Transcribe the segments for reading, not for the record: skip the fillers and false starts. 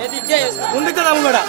কোন দিকটা যাবো বেটা?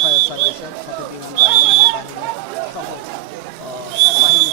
ফায়ার সার্ভিসের সাথে বিএনপি বাহিনী সহ বাহিনী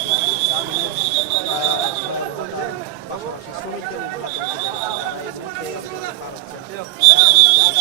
পাশাপাশি শ্রমিকদের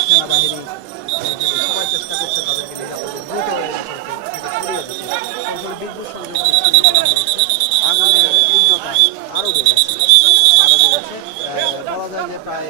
সেনাবাহিনী সবাই চেষ্টা করছে তাদেরকে নিরাপদে দ্রুত আসলে বিদ্যুৎ সংযোগ বিচ্ছিন্ন করা হয়েছে। আগুনের তীব্রতা আরও বেড়েছে বলা যায় যে প্রায়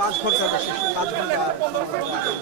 5 ঘন্টার বেশি 5 ঘন্টা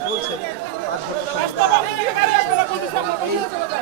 চলছে।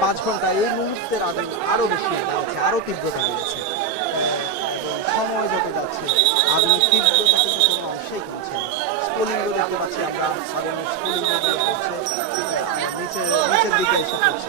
5 ঘন্টা এই মুহূর্তের আগুন আরও বেশি হচ্ছে, আরও তীব্রতা বেড়েছে এবং সময় যত যাচ্ছে আগুনের তীব্রতা কিন্তু কোনো অংশেই কমছে না। স্ফুলিঙ্গ দেখতে পাচ্ছি আমরা, আগুনের স্ফুলিঙ্গ পড়ছে নিচের দিকে এসে পড়ছে।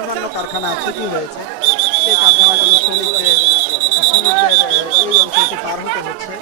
অন্যান্য কারখানা ক্ষতি হয়েছে, সেই কারখানাগুলো শ্রমিকদের এই অঞ্চলটি পার হতে হচ্ছে।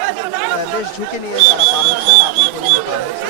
বেশ ঝুঁকি নিয়ে তারা পার হচ্ছে, আতঙ্ক নিয়ে পার হচ্ছে।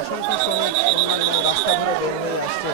অসংখ্য শ্রমিক অন্যান্য রাস্তা ধরে বের হয়ে আসছে,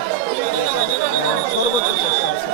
সর্বোচ্চ চেষ্টা হচ্ছে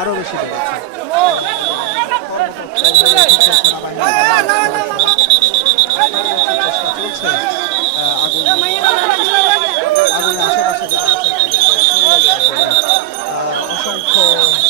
আরো বেশি বেড়েছে। চেষ্টা চলছে আগুনের আশেপাশে যারা আছে অসংখ্য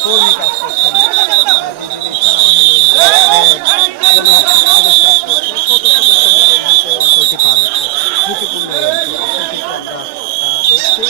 কর্মী কাজ করছেন, অঞ্চলটি পার হচ্ছে ঝুঁকিপূর্ণ এই অঞ্চল, সেটি আমরা দেখছি।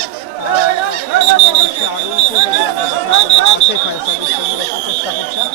কাছে ফায়ার সার্ভিস কর্মীরা চেষ্টা করছেন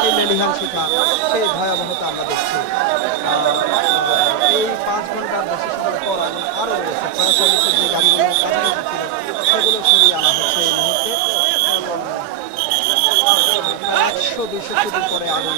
সেই লেলিহান শিখা, সেই ভয়াবহতা আমরা দেখছি। এই 5 ঘন্টার বেশি সময় পর আরও রয়েছে। ফায়ার সার্ভিসের যে গাড়িগুলো কাজে লেগেছিল সেগুলো সরিয়ে আনা হচ্ছে এই মুহূর্তে। 100-200 ফুটের পরে আগুন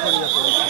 ছড়িয়ে পড়েছে।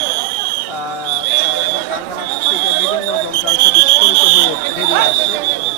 কারখানা থেকে বিভিন্ন যন্ত্রাংশ বিস্ফোরিত হয়ে বেরিয়ে আসছে।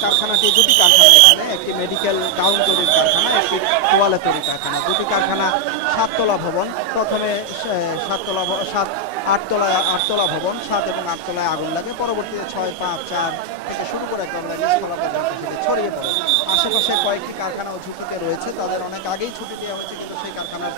কারখানাটি দুটি কারখানা, এখানে একটি মেডিকেল গাউন তৈরির কারখানা, একটি তোয়ালে তৈরির কারখানা। দুটি কারখানা 7 তলা ভবন। প্রথমে 8 তলা ভবন, 7 এবং 8 তলায় আগুন লাগে। পরবর্তীতে 6, 5, 4 থেকে শুরু করে একদম ছড়িয়ে পড়ে। আশেপাশে কয়েকটি কারখানাও ঝুঁকিতে রয়েছে, তাদের অনেক আগেই ছুটি দেওয়া হয়েছে, কিন্তু সেই কারখানার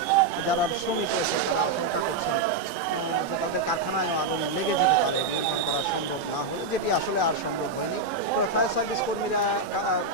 যারা শ্রমিক রয়েছে তারা আশঙ্কা করছেন যে তাদের কারখানায় আগুনে লেগে যেতে পারে, নির্মাণ করা সম্ভব না হলে, যেটি আসলে আর সম্ভব হয়নি। ফায়ার সার্ভিস কর্মীরা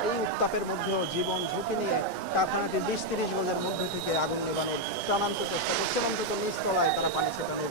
এই উত্তাপের মধ্যেও জীবন ঝুঁকি নিয়ে কারখানাটি 20-30 গজের মধ্যে থেকে আগুন নেভানোর প্রাণান্ত চেষ্টা করছেন। অন্তত নিচতলায় তারা পানি ছেটানোর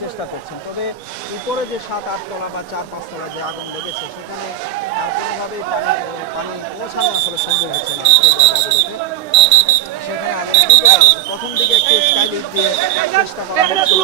চেষ্টা করছেন। তবে উপরে যে 7-8 তলা বা 4-5 তলা যে আগুন লেগেছে সেখানে কোনোভাবেই পানি পৌঁছানো আসলে সম্ভব হচ্ছে না। সেখানে আগুন প্রথম দিকে একটি স্কাইলিফট দিয়ে চেষ্টা করা হচ্ছিল,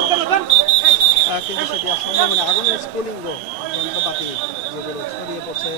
কিন্তু সেটি আর সম্ভব নয়। আগুনের স্ফুলিঙ্গ যন্ত্রপাতি যেগুলো ছড়িয়ে পড়ছে,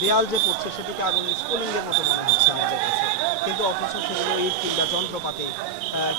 দেয়াল যে পড়ছে সেটিকে আগুনের স্ফুলিঙ্গের মতো মনে হচ্ছে আমাদের কাছে, কিন্তু অথচ সেগুলো ইট কিংবা যন্ত্রপাতি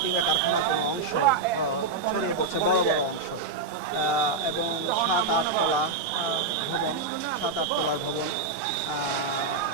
কিংবা কারখানার কোনো অংশ ছড়িয়ে পড়ছে, বড় বড় অংশ। এবং 7-8 তলা ভবন, 7-8 তলার ভবন,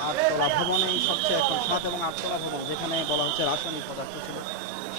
8 তলা ভবনেই সবচেয়ে এখন 7 এবং 8 তলা ভবন যেখানে বলা হচ্ছে রাসায়নিক পদার্থ ছিল,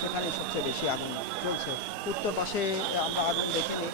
সেখানেই সবচেয়ে বেশি আগুন চলছে। উত্তর পাশে আমরা আগুন দেখিনি,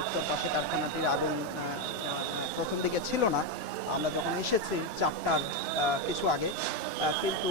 উত্তর পাশে কারখানাটির আগুন প্রথম দিকে ছিল না, আমরা যখন এসেছি 4টার কিছু আগে, কিন্তু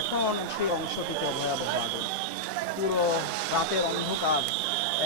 এখন সেই অংশটিতে ভয়াবহ আগুন। পুরো রাতের অন্ধকার,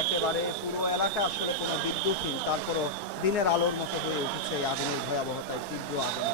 একেবারে পুরো এলাকা আসলে কোনো বিদ্যুৎহীন, তারপরও দিনের আলোর মতো হয়ে উঠেছে এই আগুনের ভয়াবহতায়, তীব্র আগুন।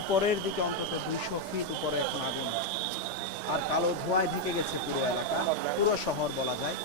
উপরের দিকে অন্তত 200 ফিট উপরে এখন আগুন, আর কালো ধোঁয়ায় ঢেকে গেছে পুরো এলাকা, পুরো শহর বলা যায়।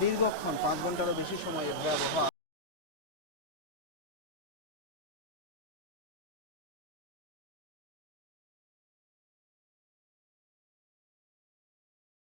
দীর্ঘক্ষণ 5 ঘন্টারও বেশি সময় ভয়াবহ